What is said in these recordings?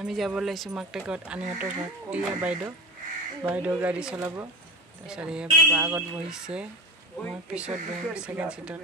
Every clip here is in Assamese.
আমি যাব লাইছো মাকটেকত আনিহঁতৰ ঘৰত এয়া বাইদেউ গাড়ী চলাব তাৰপিছত এয়া বাবা আগত বহিছে মই পিছত বহিম ছেকেণ্ড চিটত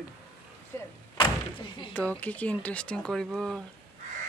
তো কি ইণ্টাৰেষ্টিং কৰিব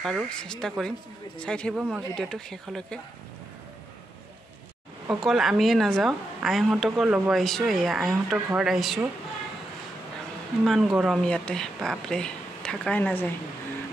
পাৰোঁ চেষ্টা কৰিম চাই থাকিব মই ভিডিঅ'টো শেষলৈকে অকল আমিয়ে নাযাওঁ আইহঁতকো ল'ব আহিছোঁ এয়া আইহঁতৰ ঘৰত আহিছোঁ ইমান গৰম ইয়াতে বাপৰে থাকাই নাযায়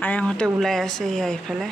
আইহঁতে ওলাই আছে এয়া এইফালে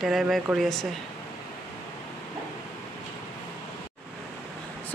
ডেলিভাৰী কৰি আছে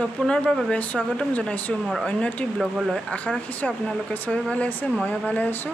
পুনৰবাৰ বাবে স্বাগতম জনাইছোঁ মোৰ অন্য এটি ব্লগলৈ আশা ৰাখিছোঁ আপোনালোকে চবে ভালে আছে ময়ো ভালে আছোঁ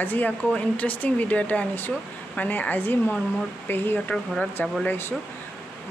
আজি আকৌ ইণ্টাৰেষ্টিং ভিডিঅ' এটা আনিছোঁ মানে আজি মোৰ পেহীহঁতৰ ঘৰত যাবলৈ আহিছোঁ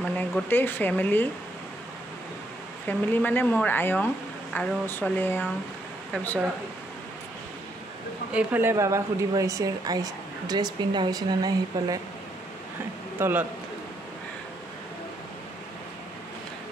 মানে গোটেই ফেমিলি মানে মোৰ আয়ং আৰু ছোৱালী আয়ং তাৰপিছত এইফালে বাবা সুধিব আহিছে ড্ৰেছ পিন্ধা হৈছে নে নাই সেইফালে তলত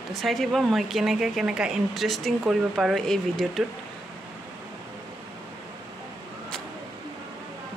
তো চাই থাকিব মই কেনেকৈ ইণ্টাৰেষ্টিং কৰিব পাৰোঁ এই ভিডিঅ'টোত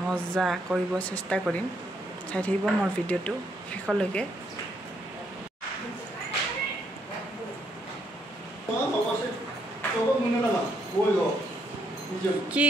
মজা কৰিব চেষ্টা কৰিম চাই থাকিব মোৰ ভিডিঅ'টো শেষলৈকে কি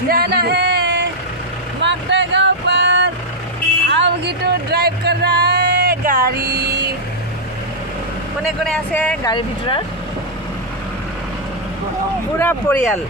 जाना है माकटेगांव पर अब गिटू ड्राइव कर रहा है गाड़ी कोने कोने आसे गाड़ी भीतर पूरा परियाल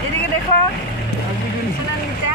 এদিকে দেখো সুনামিতা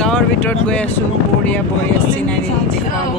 গাঁৱৰ ভিতৰত গৈ আছো বঢ়িয়া চিনাৰী দেখাব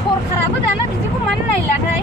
सरखाराबो दाना बिदिखौ मानो नायलाथाय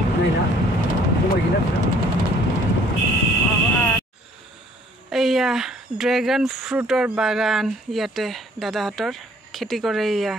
एया ड्रेगन फ्रुटर बागान ইয়াতে দাদাহঁতৰ খেতি কৰে এয়া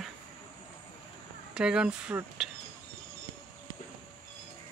ড্ৰেগন ফ্ৰুট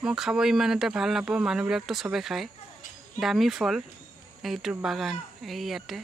মই খাব ইমান এটা ভাল নাপাওঁ মানুহবিলাকতো সবে খায় দামী ফল এইটোৰ বাগান এই ইয়াতে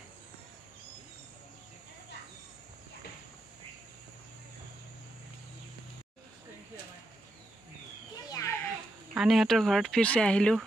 আনিহঁতৰ ঘৰত ফিৰছে আহিলোঁ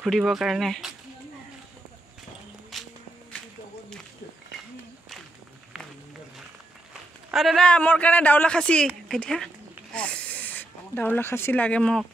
ঘূৰিবৰ কাৰণে দাদা মোৰ কাৰণে ডাউলা খাচী এতিয়া ডাউলা খাচী লাগে মোক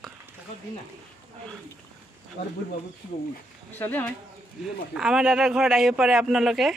আমাৰ দাদাৰ ঘৰত আহিব পাৰে আপোনালোকে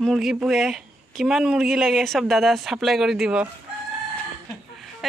মুৰ্গী পোহে কিমান মুৰ্গী লাগে সব দাদা সাপ্লাই কৰি দিব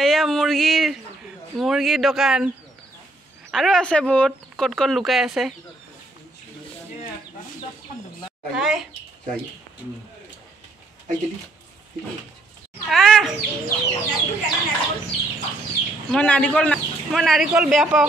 এয়া মুৰ্গীৰ দোকান আৰু আছে বহুত কত লুকাই আছে হাই মই নাৰিকল বেয়া পাওঁ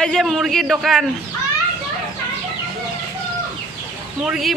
এই যে মুৰ্গীৰ দোকান মুৰ্গী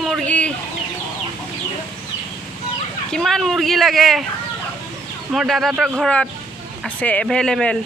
কিমান মুৰ্গী লাগে মোৰ দাদাহঁতৰ ঘৰত আছে এভেইলেবল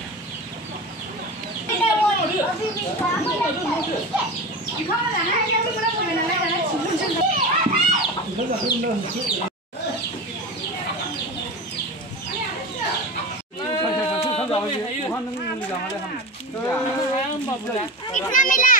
कितना मिला?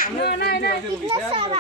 कितना सारा?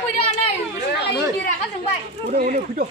Udah नहीं, नहीं kira kan sampai. Udah video.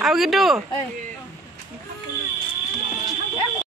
Au gitu.